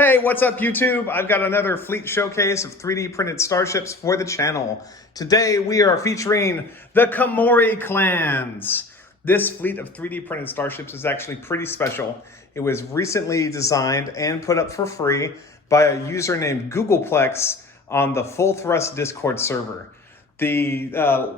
Hey, what's up YouTube? I've got another fleet showcase of 3D printed starships for the channel. Today we are featuring the Komori clans. This fleet of 3D printed starships is actually pretty special. It was recently designed and put up for free by a user named Googleplex on the Full Thrust Discord server. The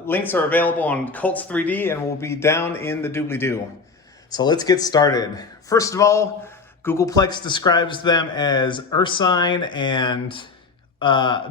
links are available on Cults 3D and will be down in the doobly-doo. So let's get started. First of all, Googleplex describes them as Ursine and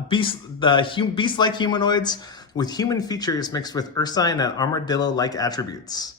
beast-like humanoids with human features mixed with Ursine and armadillo-like attributes.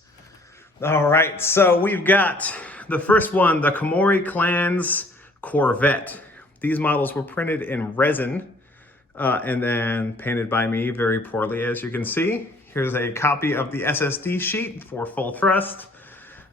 All right, so we've got the first one, the Kamor'ri clan's Corvette. These models were printed in resin and then painted by me very poorly, as you can see. Here's a copy of the SSD sheet for Full Thrust.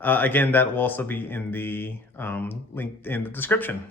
Again, that will also be in the link in the description.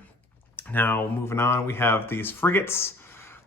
Now, moving on, we have these frigates.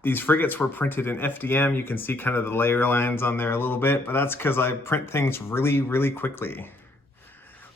These frigates were printed in FDM. You can see kind of the layer lines on there a little bit, but that's because I print things really, really quickly.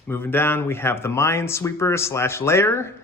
Moving down, we have the Minesweeper / layer.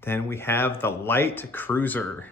Then we have the light cruiser.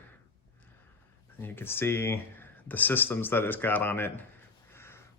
And you can see the systems that it's got on it.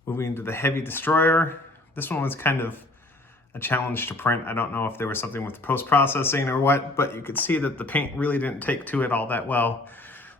Moving into the heavy destroyer. This one was kind of a challenge to print. I don't know if there was something with post-processing or what, but you could see that the paint really didn't take to it all that well.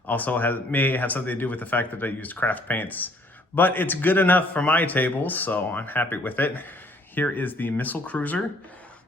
Also may have something to do with the fact that I used craft paints, but it's good enough for my tables, so I'm happy with it. Here is the missile cruiser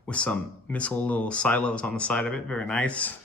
with some missile little silos on the side of it. Very nice.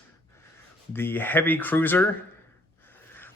The heavy cruiser.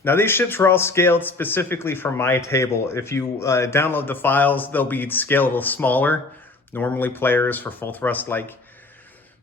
Now these ships were all scaled specifically for my table. If you download the files, they'll be scaled a little smaller. Normally players for Full Thrust like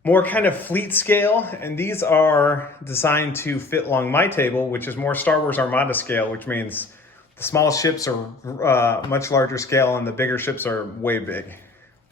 more kind of fleet scale, and these are designed to fit along my table, which is more Star Wars Armada scale, which means the small ships are much larger scale and the bigger ships are way big.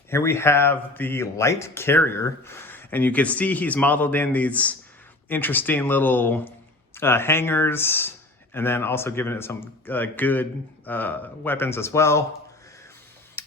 Here we have the light carrier, and you can see he's modeled in these interesting little hangars, and then also giving it some good weapons as well.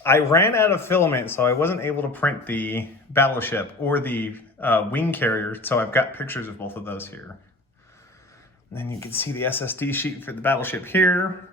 I ran out of filament, so I wasn't able to print the Battleship or the wing carrier, so I've got pictures of both of those here. And then you can see the SSD sheet for the Battleship here.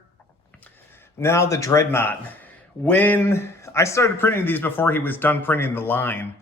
Now the Dreadnought. When I started printing these before he was done printing the line,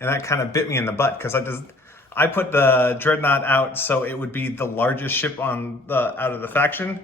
and that kind of bit me in the butt because I put the Dreadnought out so it would be the largest ship out of the faction.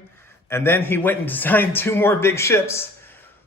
And then he went and designed two more big ships,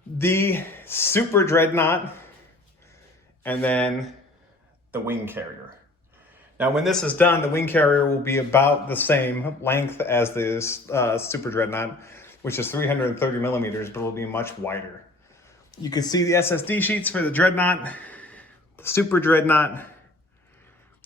the Super Dreadnought and then the wing carrier. Now, when this is done, the wing carrier will be about the same length as this Super Dreadnought, which is 330 millimeters, but it'll be much wider. You can see the SSD sheets for the Dreadnought, the Super Dreadnought.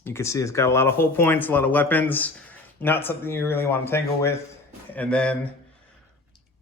You can see it's got a lot of hull points, a lot of weapons, not something you really want to tangle with. And then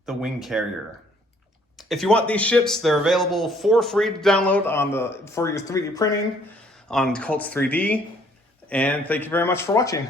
the wing carrier. If you want these ships, they're available for free to download for your 3D printing on Cults 3D. And thank you very much for watching.